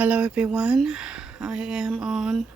Hello everyone, I am on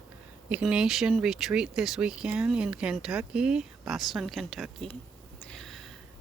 Ignatian retreat this weekend in Kentucky, Boston, Kentucky.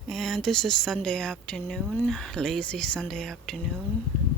And this is Sunday afternoon, lazy Sunday afternoon.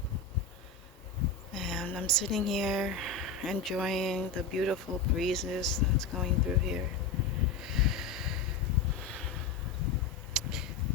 And I'm sitting here enjoying the beautiful breezes that's going through here.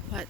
But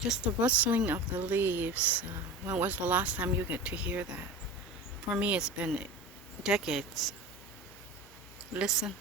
just the rustling of the leaves, when was the last time you get to hear that? For me it's been decades. Listen.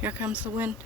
Here comes the wind.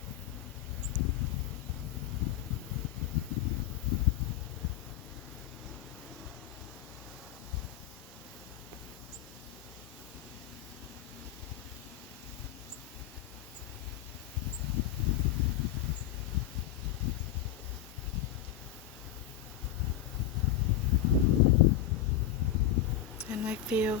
And I feel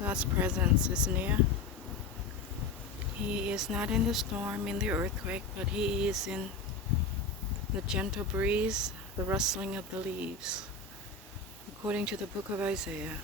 God's presence is near. He is not in the storm, in the earthquake, but He is in the gentle breeze, the rustling of the leaves, according to the book of Isaiah.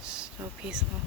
So peaceful.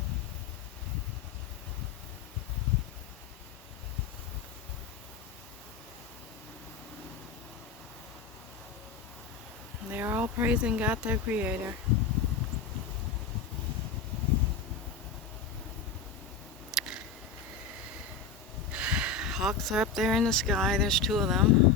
They're all praising God, their Creator. Hawks are up there in the sky. There's two of them.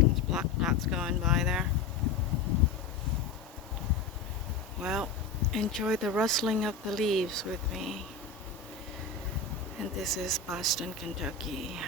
There's black dots going by there. Well, enjoy the rustling of the leaves with me. And this is Boston, Kentucky.